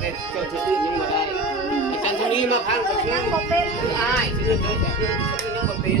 แล้วแต่เจ้าชื่ออื่นยังบ่ได้อาจารย์คนนี้มาพังก็คืออ้ายชื่ออื่นเลยชื่อยังบ่เป็น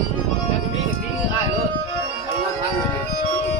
แต่คนนี้ก็ที่อ้ายเลยเอามาพังก็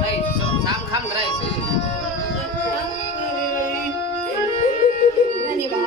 ได้3 คำก็ได้ชื่อนี่บ่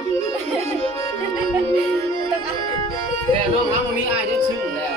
แต่น้องลำมันมีอ้ายได้ชื่อแล้ว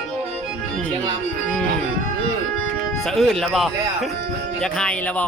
เสียงลำสะอื้นแล้วบ่อยากให้แล้วบ่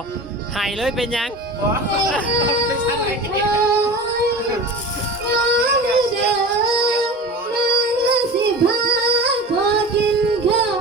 ให้เลยเป็นยังไม่ใช่ไอ้เด็กสิพาขอกินข้าว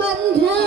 บันเทา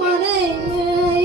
บ่ได้เหนื่อย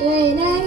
เลยนั่ง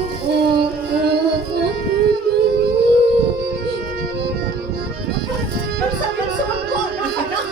มันสมันโกรธนะเนาะ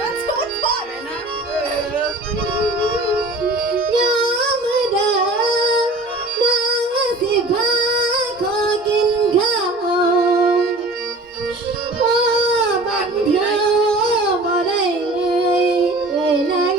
มันสุดโกรธเลยนะยามมือเดิมนางสิพาขอกินข้าวบันเทาบ่ได้เหนื่อยเลยนั่ง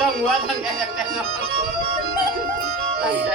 ต้องหัวตั้งใจตั้งใจตั้งใจ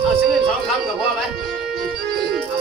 เอาซื้อ2 คำกับพ่อไหมเอา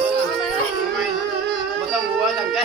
ไม่ต้องหัวตั้งใจ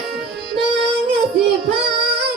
นางสิพา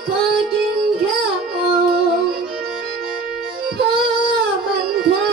ขอกินข้าวพ่อบันเทา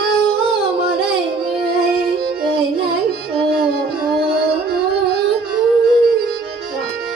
บ่ได้เหนื่อยเลยนั่ง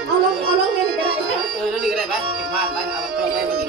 เอาลงนี่ก็ได้นั่นนี่ก็ได้ไหมผิดพลาดไปเอาต้องได้มาดี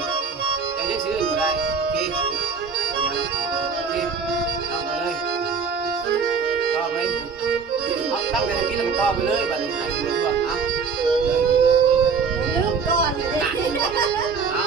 ยังจะซื้ออื่นก็ได้โอเคเอาไปเลยต่อไปเอาตั้งแต่ที่เราต่อไปเลยบัดนี้ให้ดูด้วยเอาเลยลืมก่อนเลยเอา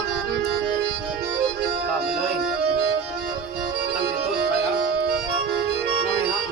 ต่อไปเลยตั้งแต่ต้นไปเอาน้อยเนาะ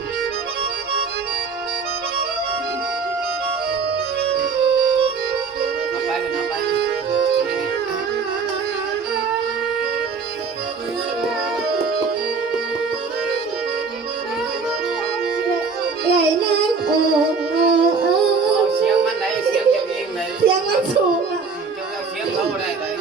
เอาไปกันเอาไปใหญ่นั่งเอาเสียงมันได้เสียงเจ้าเองเลย เสียงมันสูงอ่ะเจ้าเสียงเขาได้เลย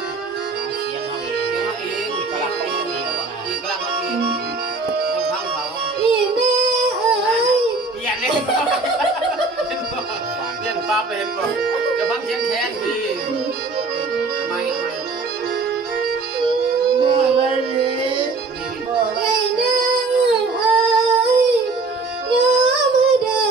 เสียงเขาเองกลับเขาเองกลับเขาเองต้องฟังเขาอีแม่เปลี่ยนเลยเปลี่ยนปั๊บไปเห็นบ่จะฟังเสียงแค้นดีทำไมใหญ่นั่งยามมือเดิ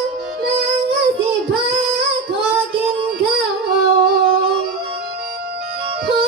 มนางสิพาขอกินข้าวพ่อ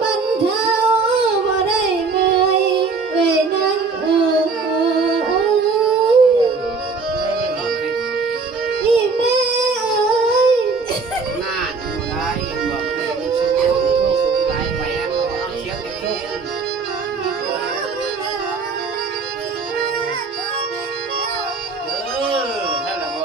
บันเทาบ่ได้เหนื่อยเลยนั่งอีแม่งานได้ยังบอกมันสูงหลายแหวนเอาเสียงเองนั่นแหละบ่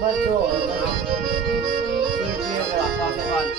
บ้านโจ้เรียกว่าความสัมพันธ์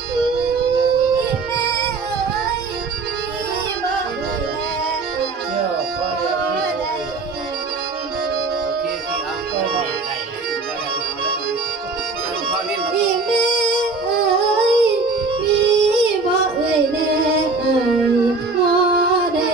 เที่ยวก็ยังมีโอเคที่อ้ำก็ได้พ่อนิ่ม อีแม่มีบ่เอ่ยแน่พอได้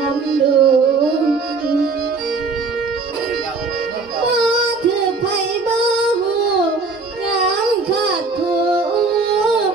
ลำดูบ่ถือไผบ่ฮู้งามขาดผู้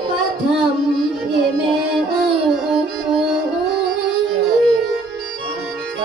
ประทำอีแม่ก็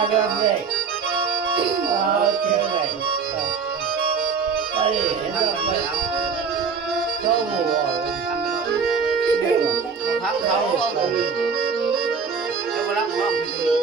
เริ่มเลยเอาเที่ยวไหนไปเห็นว่าไปก็หัวเดี๋ยวพังเขาจะมาลักน้องไปตรงนี้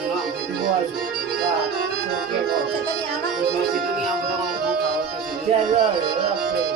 น้องไปตรง หั นี้ วว่าช่วงเกี่ยวกับ จะเดียวเนาะ ช่วยสิตัวนี้เอาไปทำของเขาจะสิ เที่ยวเลยรับเป็น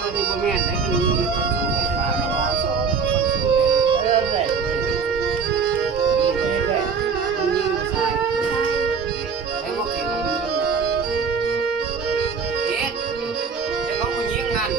มันมีโมเมนต์ได้คือมีคนสูงไปทางเราคนสูง เริ่มเลยนี่เลย มันยิงมาใส่แล้วก็เก่งของยิงเอ๊ะแต่ของผู้หญิงนั่น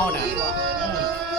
าน่ะ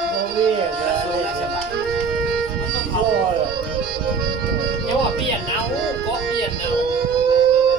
โอ้มีอะไรโอ้ย อย่าว่าเปลี่ยนเอาก็เปลี่ยนเอา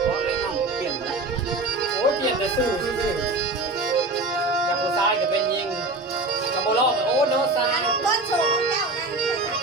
โอ้ยเปลี่ยนแต่สื่อกับผู้ชายก็เป็นยิงกับโบลอกโอ้โนซา ก้อนโฉมของเจ้านั่นนี่นะ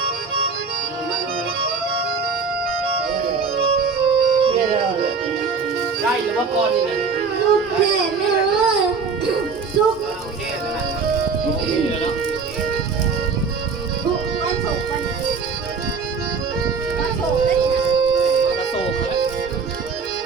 เนี่ยเราเลย ได้หรือว่าก่อนนี่นะ สุกแค่เนื้อสุก โอเคเลยเนาะ สุกก้อนโฉมกันก้อนโฉมได้นี่นะ กระโศกเลย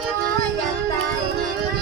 โอ้ยอยากตายให้มัน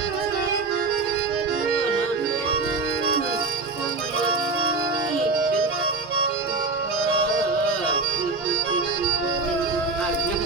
เช็ด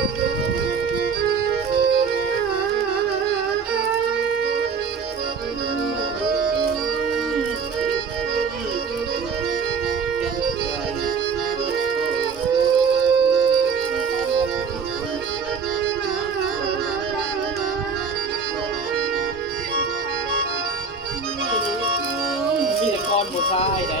มีแต่ก้อนบัวทรายได้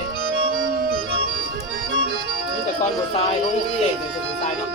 มีแต่ก้อนบัวทรายเขาเตะในสมุนทรายเนาะ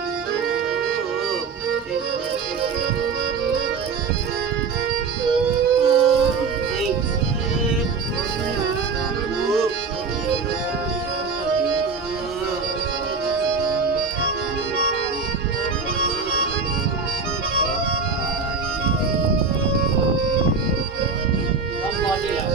ต้องก้อนนี่แหละ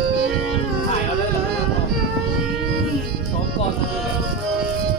ถ่ายเอาเลยแล้วก็สองก้อนนี่แหละ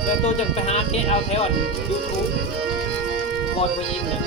แล้วตัวจังไปหาเทสเอาแถวยูทูบก้อนไปยิงเนี่ย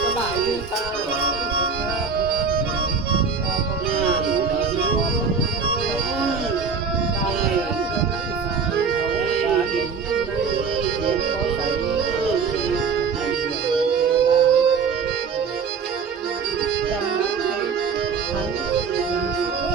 สบายดีตานี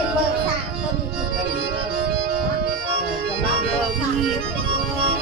่เบอร์สามก็มีเบอร์สาม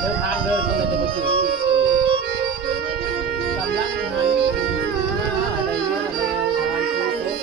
เดินทางเดินก็เลยจะมาถึงกำลังหันหน้าได้เยอะแล้วทางผู้พบ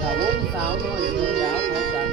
สาวงสาวน้อยดูยาวเขากัน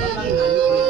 กำลังหันไปสู่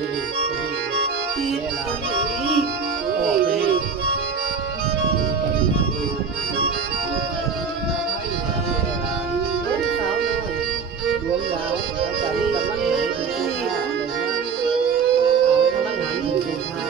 ดีดีดีเวลาโอ้ดีสาวน้อยดวงดาวเขากันกำลังหันไปสู่ท่าเลยนะกำลังหันไปสู่ท่า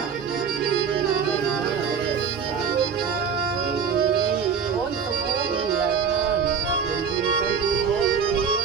โอ้ยสมบูรณ์แรงมากเป็นทีมเป็นทีม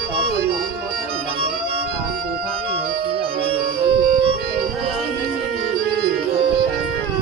ต่อไปหนุนเพราะท่านดังทางผู้พังหัวเสียวันเป็นน้ำไม่ใช่ดีการทำ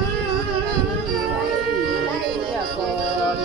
ไว้เสียก่อน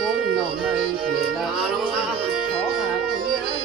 วงหน่อไม้เปลี่ยนละขอหาคุณยาย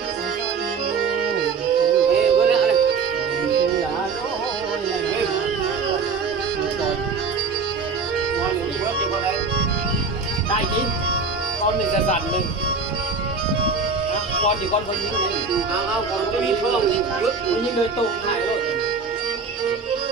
เป็นหลานน้อยได้จริงก้อนหนึ่งจะสั่นหนึ่งนะก้อนอยู่ก้อนคนยิงเลยยิงโดยตรงถ่ายรถ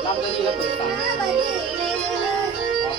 ลำตัวนี้แล้วเปิดตัง มาบัดนี้เลยมา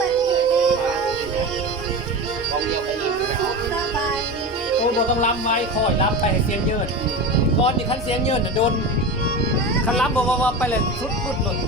บัดนี้เลยสบาย โอ้ยบ่ต้องล้ำไว้คอยล้ำไปให้เสียงเยินก้อนนี่คันเสียงเยินน่ะโดนคันล้ำบ่ว่าไปเลยสุดพุดหล่น